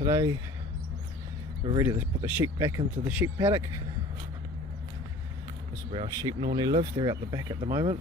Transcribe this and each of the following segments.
today we're ready to put the sheep back into the sheep paddock. This is where our sheep normally live. They're out the back at the moment.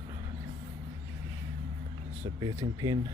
It's a birthing pen,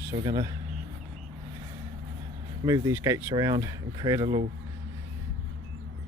so we're going to move these gates around and create a little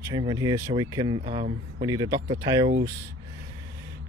chamber in here so we can we need to dock the tails,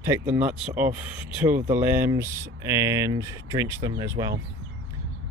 take the nuts off 2 of the lambs and drench them as well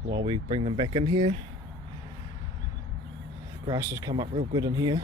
while we bring them back in here. The grass has come up real good in here.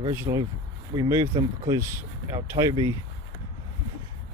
Originally we moved them because our Toby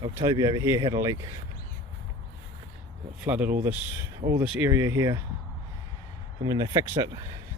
over here had a leak. It flooded all this area here, and when they fixed it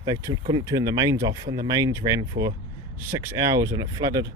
they couldn't turn the mains off, and the mains ran for 6 hours and it flooded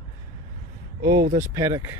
all this paddock.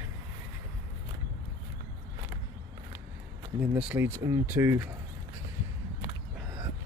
And then this leads into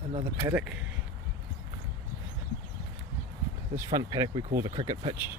another paddock. This front paddock we call the cricket pitch.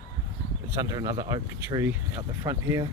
It's under another oak tree out the front here.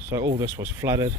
So all this was flooded,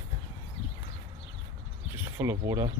just full of water.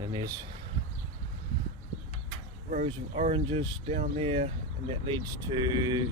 And there's rows of oranges down there, and that leads to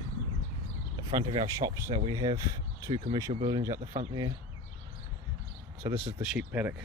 the front of our shops that we have. 2 commercial buildings out the front there. So this is the sheep paddock.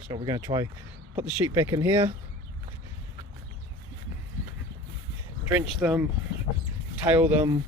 So we're going to try put the sheep back in here, drench them, tail them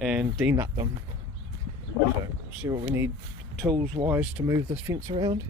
and denut them. So see what we need tools wise to move this fence around.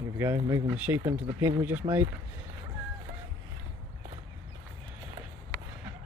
Here we go, moving the sheep into the pen we just made.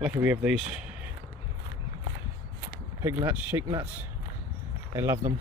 Lucky we have these pig nuts, sheep nuts. They love them.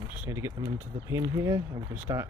We just need to get them into the pen here, and we can start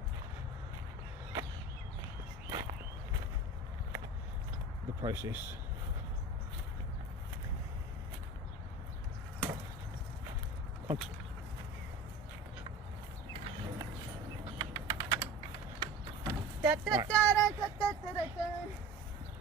the process.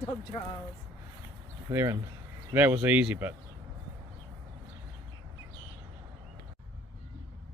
Dog trials. They're in. That was the easy bit.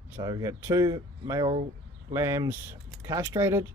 So we got 2 male lambs castrated,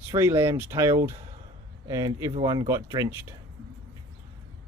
3 lambs tailed, and everyone got drenched.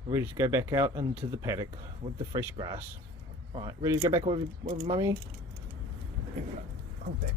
Ready to go back out into the paddock with the fresh grass. Right, ready to go back with Mummy? Hold that.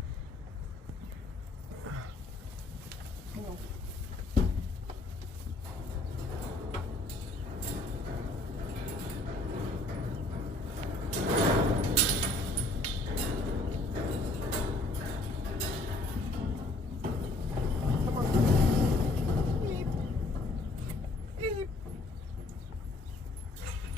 Come on.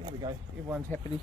There we go, everyone's happy.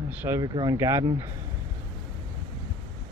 This overgrown garden.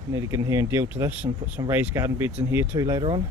I need to get in here and deal to this and put some raised garden beds in here too later on.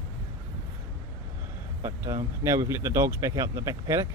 But now we've let the dogs back out in the back paddock.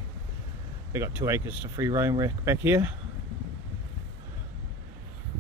They've got 2 acres to free roam back here.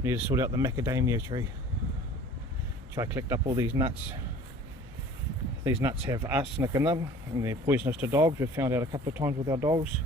We need to sort out the macadamia tree. I collect up all these nuts. These nuts have arsenic in them and they're poisonous to dogs. We've found out a couple of times with our dogs.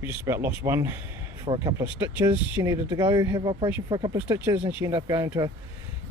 We just about lost one for a couple of stitches. She needed to go have an operation for a couple of stitches and she ended up going to a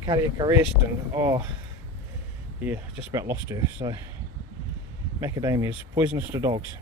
cardiac arrest, and oh yeah, just about lost her. So macadamia is poisonous to dogs.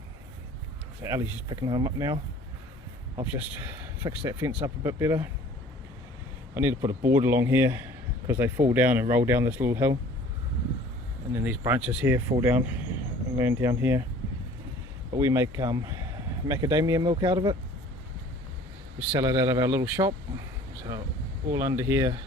So Ali's just picking them up now. I've just fixed that fence up a bit better. I need to put a board along here because they fall down and roll down this little hill. And then these branches here fall down and land down here. But we make macadamia milk out of it. We sell it out of our little shop. So all under here,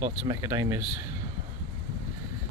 lots of macadamias.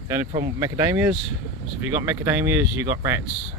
The only problem with macadamias is if you've got macadamias, you've got rats.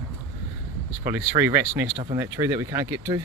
There's probably 3 rats nest up in that tree that we can't get to.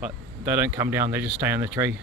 But they don't come down, they just stay in the tree.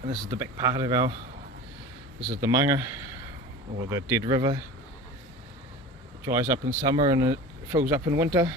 And this is the back part of this is the manga. or the Dead River. Dries up in summer and it fills up in winter.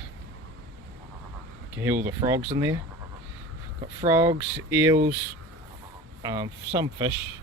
You can hear all the frogs in there. Got frogs, eels, some fish.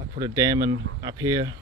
I put a dam in up here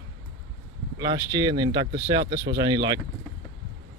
last year and then dug this out. This was only like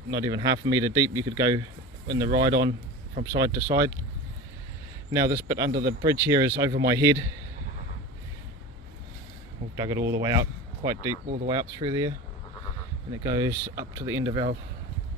not even half a metre deep. You could go in the ride on from side to side. Now this bit under the bridge here is over my head. We've dug it all the way out, quite deep, all the way up through there, and it goes up to the end of our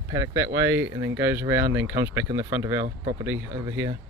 paddock that way and then goes around and comes back in the front of our property over here.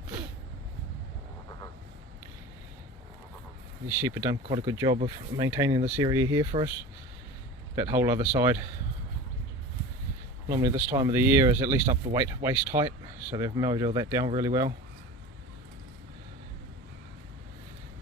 These sheep have done quite a good job of maintaining this area here for us. That whole other side, normally this time of the year, is at least up to waist height, so they've mowed all that down really well,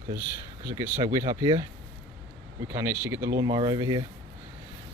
because it gets so wet up here. We can't actually get the lawnmower over here.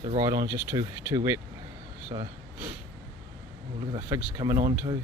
The ride on is just too wet. So oh, look at the figs coming on too.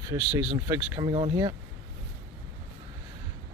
First season figs coming on here.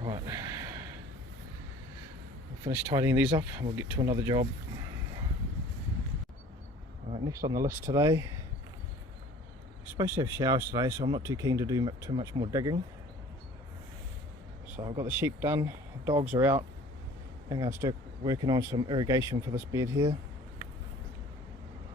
Right, we'll finish tidying these up and we'll get to another job. Right, next on the list today, we're supposed to have showers today, so I'm not too keen to do too much more digging. So I've got the sheep done, the dogs are out. I'm going to start working on some irrigation for this bed here.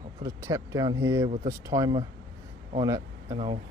I'll put a tap down here with this timer on it, and I'll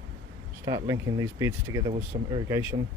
start linking these beds together with some irrigation.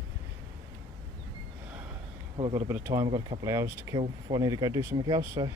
Well, I've got a bit of time, I've got a couple of hours to kill before I need to go do something else, so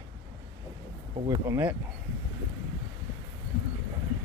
I'll work on that.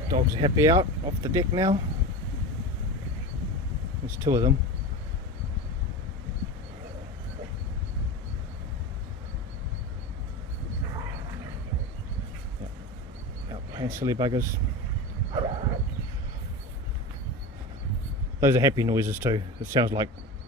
Dogs are happy out off the deck now. There's two of them. And silly buggers. Those are happy noises too. It sounds like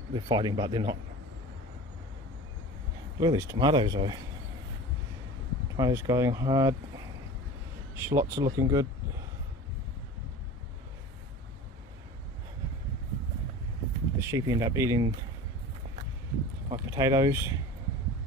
they're fighting, but they're not. Look at these tomatoes though. Tomatoes going hard. Shallots are looking good. The sheep end up eating my potatoes,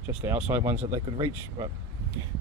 just the outside ones that they could reach, but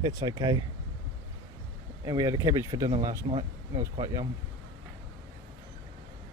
that's okay. And we had a cabbage for dinner last night. That was quite yum.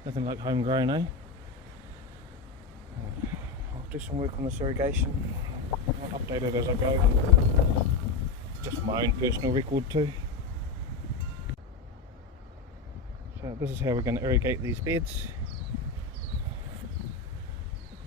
Nothing like homegrown, eh? I'll do some work on this irrigation. I'll update it as I go. Just for my own personal record too. So this is how we're going to irrigate these beds.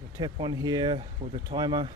We'll tap on here with a timer,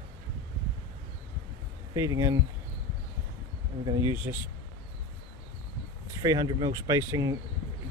feeding in, and we're going to use this 300mm spacing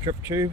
drip tube.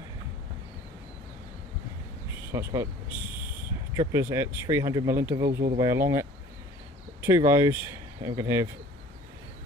So it's got drippers at 300mm intervals all the way along it. 2 rows, and we're going to have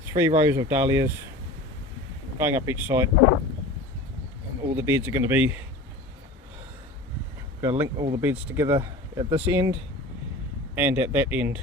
3 rows of dahlias going up each side. And all the beds are going to be, going to link all the beds together at this end and at that end.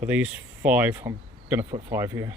For these 5, I'm going to put 5 here.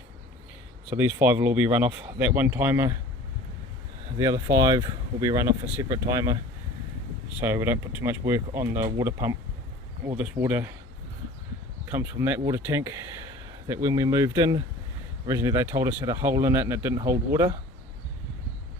So these 5 will all be run off that one timer. The other 5 will be run off a separate timer, so we don't put too much work on the water pump. All this water comes from that water tank that when we moved in, originally they told us it had a hole in it and it didn't hold water.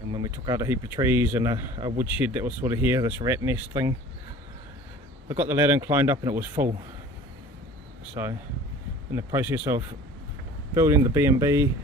And when we took out a heap of trees and a woodshed that was sort of here, this rat nest thing, I got the ladder and climbed up and it was full. So in the process of building the B&B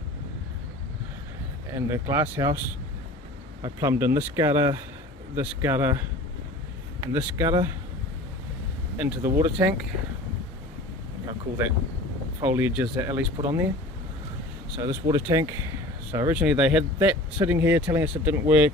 and the glass house, I plumbed in this gutter, and this gutter into the water tank. I'll call that foliages that Ellie's put on there. So this water tank, so originally they had that sitting here telling us it didn't work.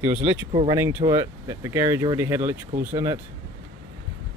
There was electrical running to it, that the garage already had electricals in it,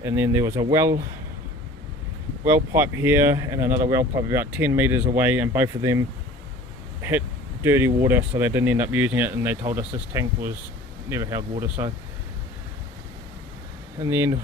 and then there was a well pipe here and another well pipe about 10 meters away, and both of them hit dirty water, so they didn't end up using it, and they told us this tank was never held water. So in the end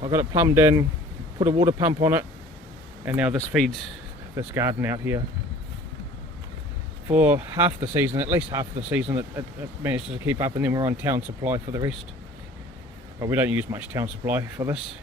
I got it plumbed in, put a water pump on it, and now this feeds this garden out here. For half the season, at least half of the season, it manages to keep up, and then we're on town supply for the rest. But we don't use much town supply for this.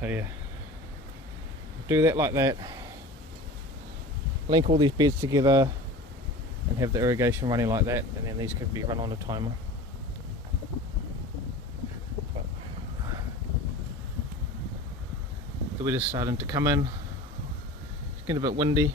So yeah, do that like that, link all these beds together and have the irrigation running like that, and then these could be run on a timer. But the weather's starting to come in, it's getting a bit windy.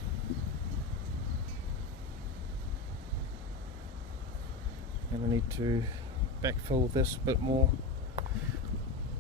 And I need to backfill this a bit more.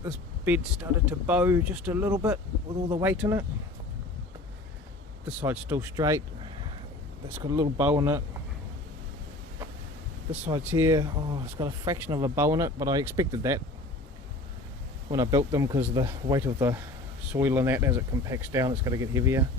This bed started to bow just a little bit with all the weight in it. This side's still straight. That's got a little bow in it. This side's here, oh, it's got a fraction of a bow in it, but I expected that when I built them, because of the weight of the soil and that, as it compacts down it's going to get heavier.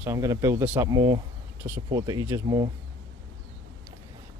So I'm going to build this up more to support the edges more.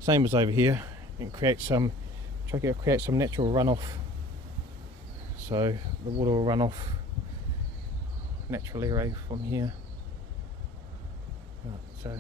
Same as over here, and try to create some natural runoff, so the water will run off naturally right from here. Right, so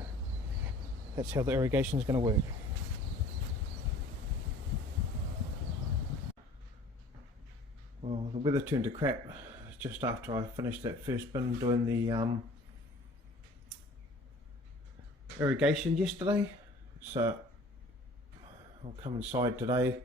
that's how the irrigation is going to work. Well, the weather turned to crap just after I finished that first bin doing the irrigation yesterday, so I'll come inside today.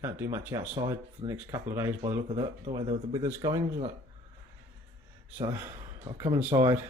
Can't do much outside for the next couple of days by the look of it, the way the weather's going. So I'll come inside,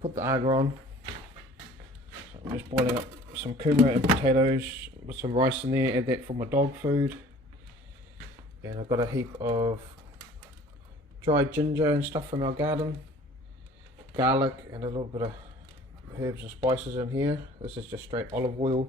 put the agar on. So I'm just boiling up some kumara and potatoes with some rice in there, add that for my dog food. And I've got a heap of dried ginger and stuff from our garden, garlic and a little bit of herbs and spices in here. This is just straight olive oil,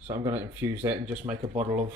so I'm going to infuse that and just make a bottle of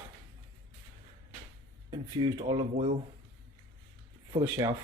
infused olive oil for the shelf.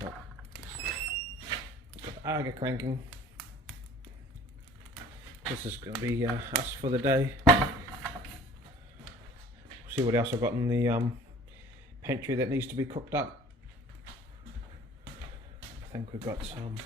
Got the agar cranking. This is going to be us for the day. See what else I've got in the pantry that needs to be cooked up. I think we've got some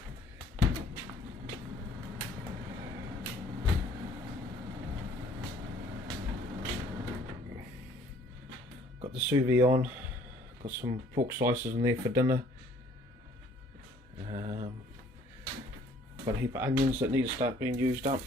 got the sous vide on, got some pork slices in there for dinner, got a heap of onions that need to start being used up.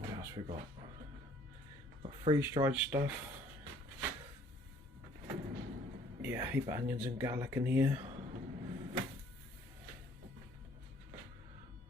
What else we got? Got freeze-dried stuff. Yeah, a heap of onions and garlic in here.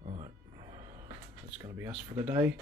Alright, that's going to be us for the day.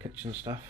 Kitchen stuff.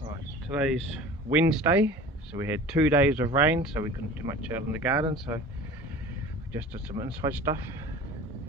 Right, today's Wednesday, so we had 2 days of rain, so we couldn't do much out in the garden, so we just did some inside stuff.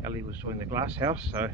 Ellie was doing the glass house, so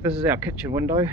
this is our kitchen window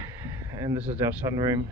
and this is our sunroom.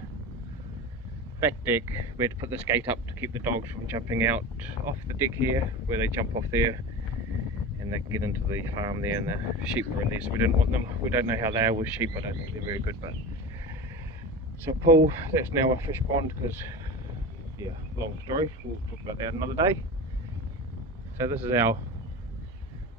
Back deck, we had to put this gate up to keep the dogs from jumping out off the deck here, where they jump off there and they can get into the farm there, and the sheep were in there, so we didn't want them. We don't know how they are with sheep, I don't think they're very good, but so pool, that's now a fish pond, because yeah, long story, we'll talk about that another day. So this is our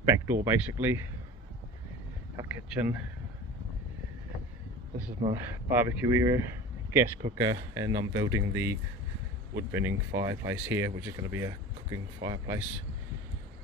back door basically, our kitchen. This is my barbecue area, gas cooker, and I'm building the wood burning fireplace here, which is going to be a cooking fireplace.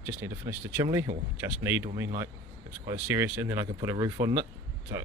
Just need to finish the chimney, or just need, I mean like it's quite serious, and then I can put a roof on it. So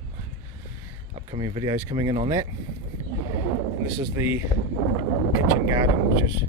upcoming videos coming in on that. And this is the kitchen garden, which is,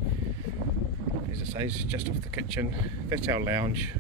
as I say, is just off the kitchen. That's our lounge,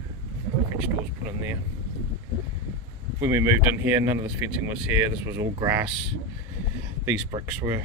French doors put in there. When we moved in here, none of this fencing was here, this was all grass. These bricks were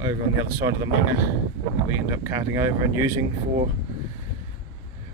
over on the other side of the manga that we ended up carting over and using for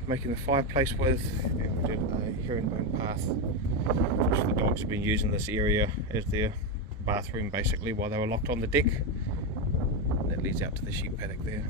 making the fireplace with. And we did a herringbone path, which the dogs have been using this area as their bathroom basically while they were locked on the deck. That leads out to the sheep paddock there.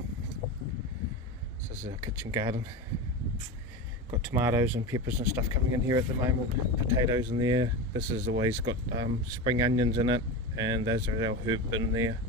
So this is our kitchen garden. Got tomatoes and peppers and stuff coming in here at the moment, potatoes in there. This has always got spring onions in it, and those are our herb bin there.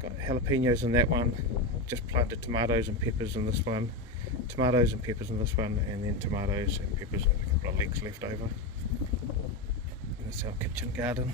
Got jalapenos in that one, just planted tomatoes and peppers in this one. tomatoes and peppers in this one, and then tomatoes and peppers and a couple of leeks left over. That's our kitchen garden.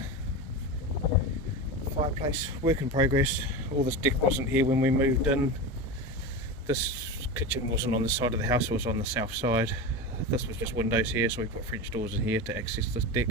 Fireplace, work in progress. All this deck wasn't here when we moved in. This kitchen wasn't on the side of the house, it was on the south side. This was just windows here, so we put French doors in here to access this deck.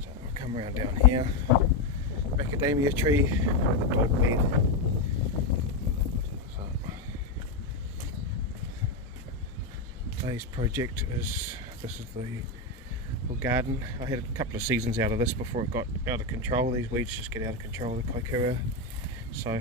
So I'll come around down here. Macadamia tree with a dog bed. So today's project is, this is the little garden. I had a couple of seasons out of this before it got out of control. These weeds just get out of control, the Kaikoura. So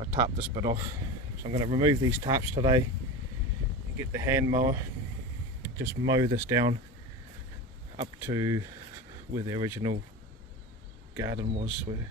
I tarped this bit off. So I'm going to remove these tarps today and get the hand mower, just mow this down up to where the original garden was, where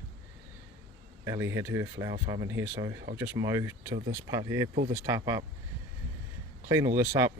Ellie had her flower farm in here. So I'll just mow to this part here, pull this tarp up, clean all this up,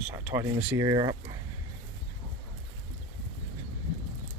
start tidying this area up.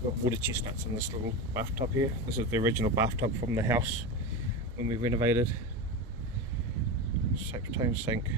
Got water chestnuts in this little bathtub here. This is the original bathtub from the house when we renovated. Soapstone sink,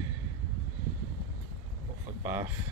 off-foot bath,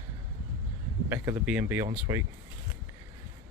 back of the B&B ensuite,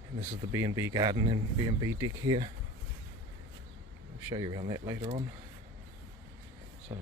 and this is the B&B garden and B&B deck here. I'll show you around that later on. So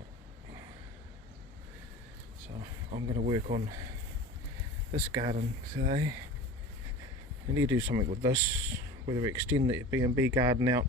I'm going to work on this garden today. I need to do something with this, whether we extend the B&B garden out,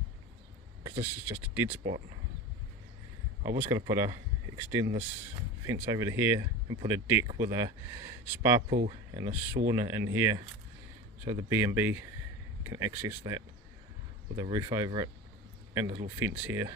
because this is just a dead spot. I was going to extend this fence over to here and put a deck with a spa pool and a sauna in here, so the B&B can access that with a roof over it and a little fence here.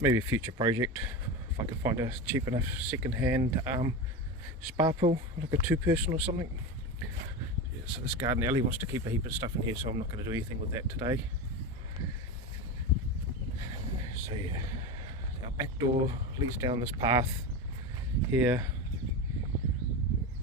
Maybe a future project if I can find a cheap enough second-hand spa pool, like a two-person or something. Yeah, so this garden, Ellie wants to keep a heap of stuff in here, so I'm not going to do anything with that today. So yeah, our back door leads down this path here.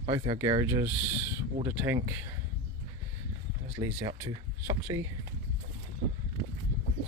Both our garages, water tank. This leads out to Soxy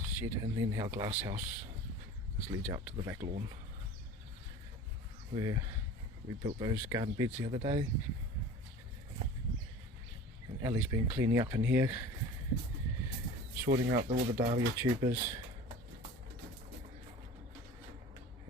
shed, and then our glass house. This leads out to the back lawn, where we built those garden beds the other day. And Ellie's been cleaning up in here, sorting out all the dahlia tubers,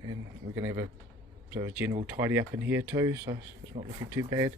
and we're going to have a general tidy up in here too, so it's not looking too bad.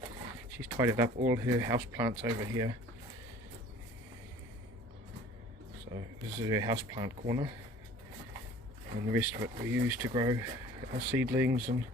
She's tidied up all her house plants over here. So this is her house plant corner, and the rest of it we use to grow our seedlings and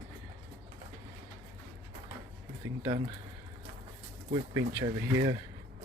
everything done. Workbench over here,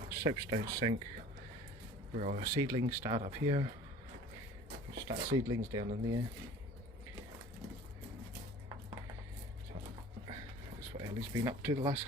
soapstone sink, where our seedlings start up here. We'll start seedlings down in there. So that's what Ellie's been up to the last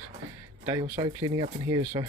day or so, cleaning up in here. So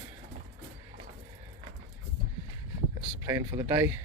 that's the plan for the day.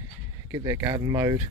Get that garden mowed,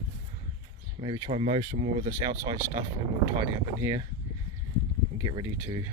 maybe try and mow some more of this outside stuff, and we'll tidy up in here and get ready to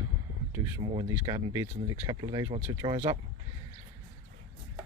do some more in these garden beds in the next couple of days once it dries up. There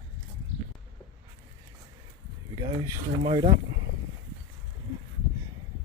we go, she's all mowed up.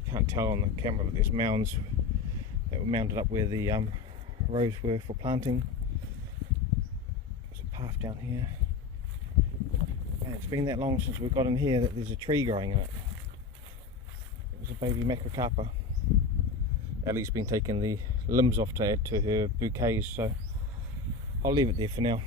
Can't tell on the camera, but there's mounds that were mounted up where the rows were for planting. There's a path down here. And it's been that long since we got in here that there's a tree growing in it. It was a baby macrocarpa. Ellie's been taking the limbs off to add to her bouquets, so I'll leave it there for now.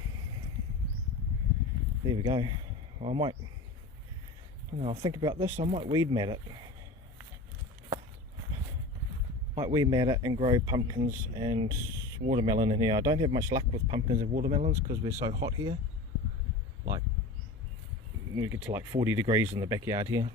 There we go. Well, I don't know, I'll think about this. I might weed mat it. Might weed mat it and grow pumpkins and watermelon in here. I don't have much luck with pumpkins and watermelons because we're so hot here. Like, we get to like 40 degrees in the backyard here.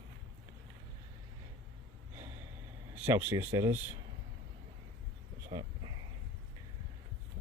Celsius, that is. So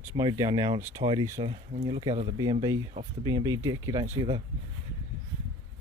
it's mowed down now and it's tidy, so when you look out of the B&B, off the B&B deck, you don't see the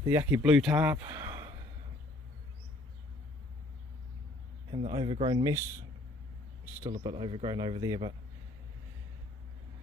yucky blue tarp and the overgrown mess. It's still a bit overgrown over there, but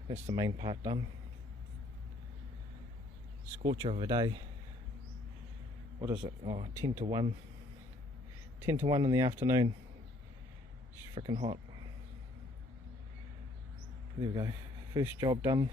that's the main part done. Scorcher of a day. What is it? Oh, 10 to 1. 10 to 1 in the afternoon. It's freaking hot. There we go, first job done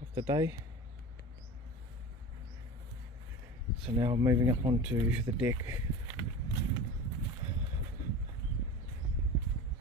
of the day. So now I'm moving up onto the deck.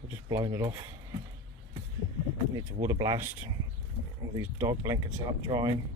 I've just blown it off. Need to water blast all these dog blankets out drying.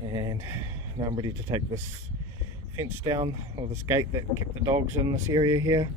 And now I'm ready to take this fence down, or this gate that kept the dogs in this area here.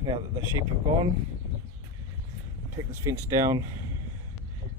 Now that the sheep have gone, take this fence down,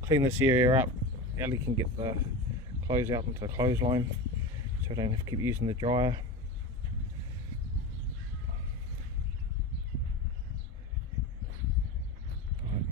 clean this area up. Ellie can get the clothes out into the clothesline so I don't have to keep using the dryer. Right.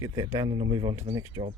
Get that done and I'll move on to the next job.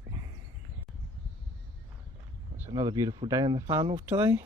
It's another beautiful day in the far north today.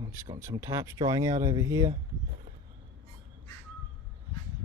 I've just got some tarps drying out over here.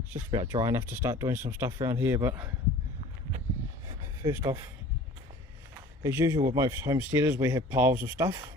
It's just about dry enough to start doing some stuff around here, but first off, as usual with most homesteaders, we have piles of stuff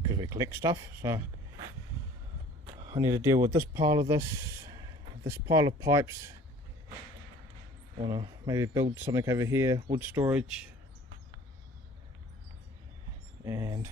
because we collect stuff. So I need to deal with this pile of this pile of pipes. I want to maybe build something over here, wood storage, and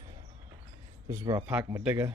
this is where I park my digger.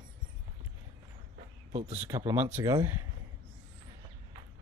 Built this a couple of months ago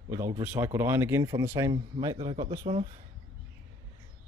with old recycled iron again from the same mate that I got this one off.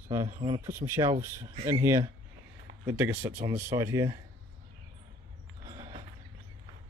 So I'm going to put some shelves in here. The digger sits on this side here,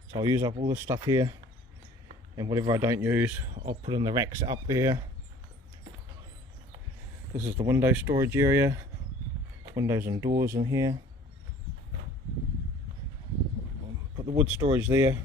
so I'll use up all this stuff here, and whatever I don't use I'll put in the racks up there. This is the window storage area, windows and doors in here. Put the wood storage there,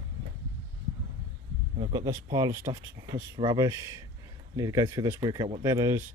and I've got this pile of stuff, this rubbish. I need to go through this, work out what that is.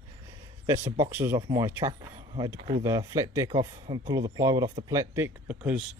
That's the boxes off my truck. I had to pull the flat deck off and pull all the plywood off the flat deck because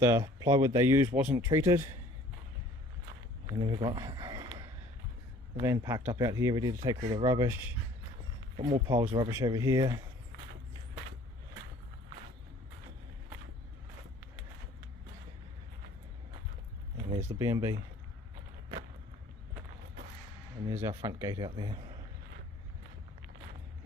the plywood they used wasn't treated. And then we've got the van parked up out here ready to take all the rubbish. Got more piles of rubbish over here. And there's the B&B. And there's our front gate out there.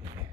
Yeah.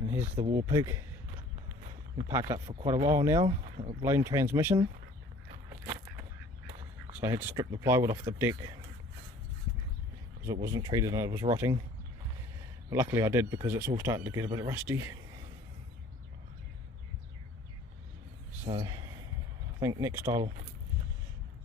And here's the war pig. Been parked up for quite a while now. Blown transmission. So I had to strip the plywood off the deck because it wasn't treated and it was rotting. But luckily I did, because it's all starting to get a bit rusty. So I think next I'll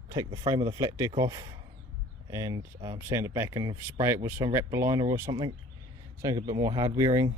take the frame of the flat deck off and sand it back and spray it with some Raptor liner or something a bit more hard wearing.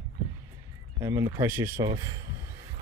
I'm in the process of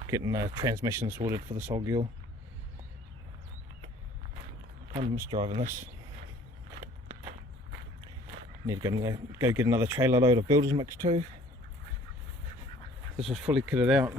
getting the transmission sorted for this old girl. Kind of miss driving this. Need to go get another trailer load of builder's mix too. This is fully kitted out.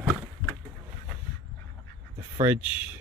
The fridge,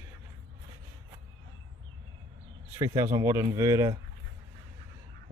3000 watt inverter.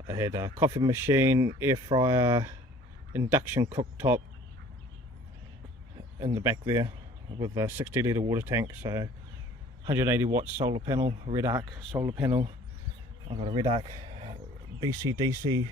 I had a coffee machine, air fryer, induction cooktop in the back there with a 60 litre water tank. So 180 watt solar panel, Red Arc solar panel. I've got a Red Arc BCDC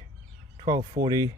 1240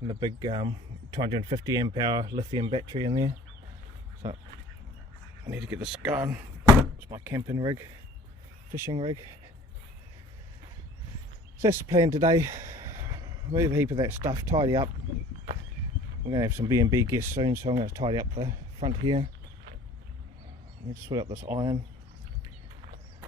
and a big 250 amp hour lithium battery in there. So I need to get this going. It's my camping rig, fishing rig. So that's the plan today. Move a heap of that stuff, tidy up. We're going to have some B&B guests soon, so I'm going to tidy up the front here. I need to sort out this iron.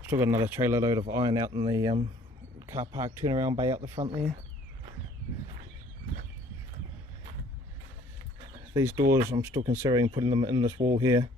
Still got another trailer load of iron out in the car park turnaround bay out the front there. These doors, I'm still considering putting them in this wall here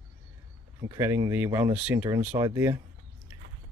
and creating the wellness centre inside there.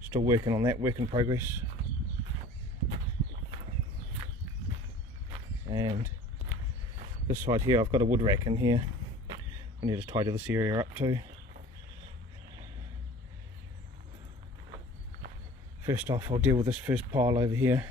Still working on that, work in progress. And this side here, I've got a wood rack in here. I need to tidy this area up too. First off, I'll deal with this first pile over here,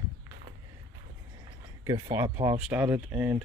get a fire pile started and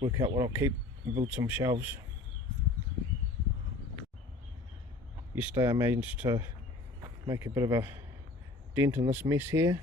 work out what I'll keep and build some shelves. Yesterday I managed to make a bit of a dent in this mess here.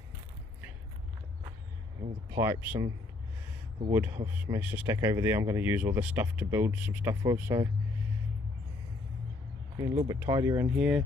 All the pipes and the wood I've managed to stack over there. I'm going to use all this stuff to build some stuff with, so getting a little bit tidier in here.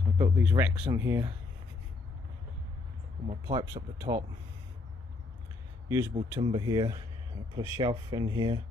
So I built these racks in here, all my pipes up the top, usable timber here. I put a shelf in here.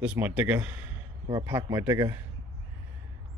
This is my digger, where I park my digger,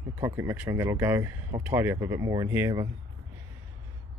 the concrete mixer, and that'll go. I'll tidy up a bit more in here, but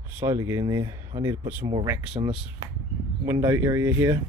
slowly getting there. I need to put some more racks in this window area here,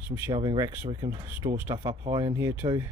some shelving racks so we can store stuff up high in here too,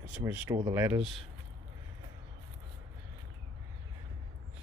and somewhere to store the ladders.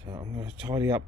So I'm going to tidy up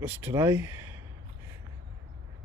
this today,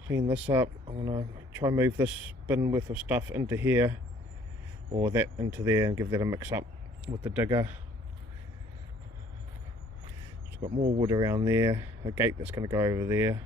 clean this up. I'm going to try and move this bin worth of stuff into here, or that into there, and give that a mix up with the digger. Got more wood around there, a gate that's going to go over there.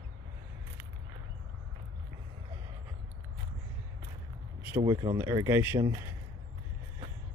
I'm still working on the irrigation.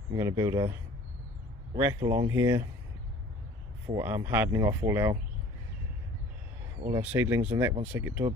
I'm going to build a rack along here for hardening off all our seedlings and that. Once they get to a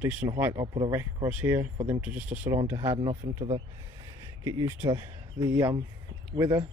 decent height, I'll put a rack across here for them to just sit on to harden off into the, get used to the weather.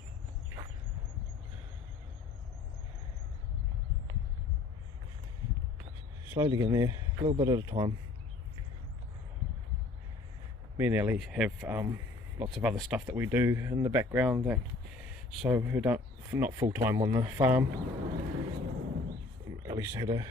Slowly getting there, a little bit at a time. Me and Ellie have lots of other stuff that we do in the background, that so who don't, not full time on the farm. Ellie's had a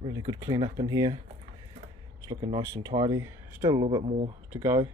really good clean up in here. It's looking nice and tidy. Still a little bit more to go.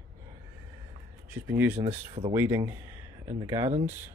She's been using this for the weeding in the gardens.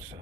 So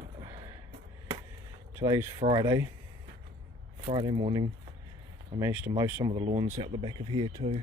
today's Friday morning. I managed to mow some of the lawns out the back of here too,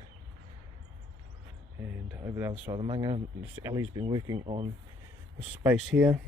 and over the other side of the manga. Ellie's been working on the space here.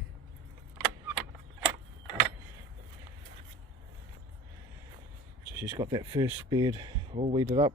So she's got that first bed all weeded up,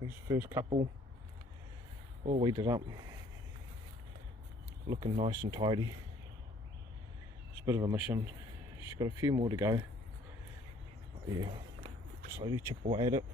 this first couple all weeded up, looking nice and tidy. It's a bit of a mission. She's got a few more to go. Yeah, slowly chip away at it.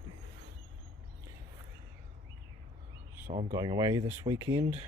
So I'm going away this weekend,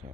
so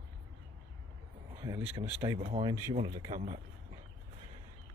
Ellie's going to stay behind. She wanted to come, but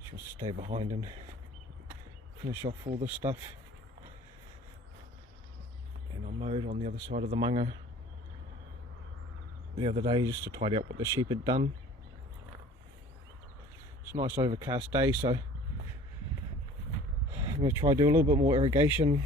she wants to stay behind and finish off all this stuff. And I mowed on the other side of the manga the other day just to tidy up what the sheep had done. It's a nice overcast day, so I'm going to try to do a little bit more irrigation.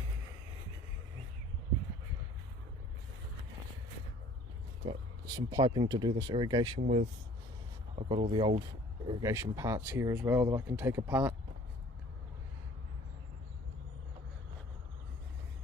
Got some piping to do this irrigation with. I've got all the old irrigation parts here as well that I can take apart.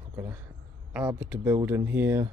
I've got an arbor to build in here,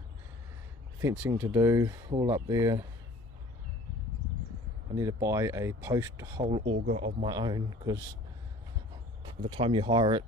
fencing to do all up there. I need to buy a post hole auger of my own, because by the time you hire it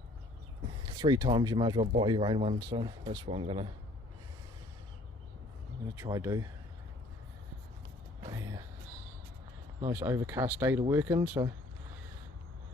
3 times, you might as well buy your own one. So that's what I'm gonna try do. Yeah, nice overcast day to work in, so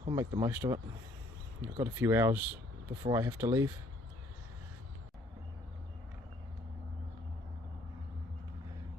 I'll make the most of it. I've got a few hours before I have to leave.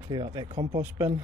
Clear out that compost bin,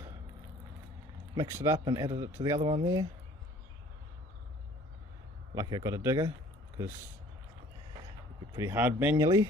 mixed it up and added it to the other one there. Lucky I got a digger, because it'd be pretty hard manually.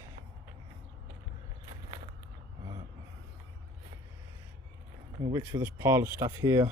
I'm going to work through this pile of stuff here.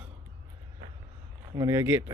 I'm going to go get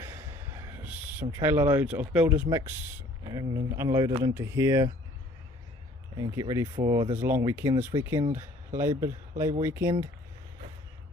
some trailer loads of builder's mix and unload it into here and get ready for, there's a long weekend this weekend, Labour weekend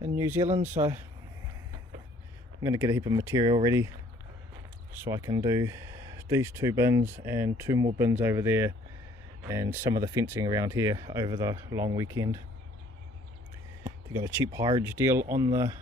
in New Zealand, so I'm going to get a heap of material ready so I can do these 2 bins and 2 more bins over there, and some of the fencing around here over the long weekend. They got a cheap hireage deal on the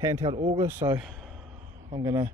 handheld auger, so I'm going to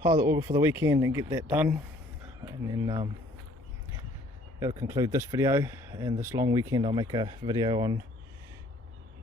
hire the auger for the weekend and get that done, and then that'll conclude this video, and this long weekend I'll make a video on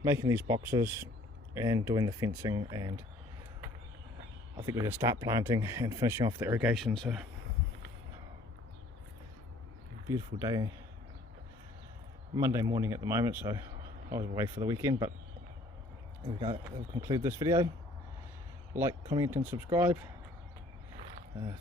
making these boxes and doing the fencing, and I think we're going to start planting and finishing off the irrigation. So beautiful day, Monday morning at the moment, so I was away for the weekend, but there we go. I'll conclude this video. Like, comment and subscribe.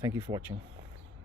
Thank you for watching.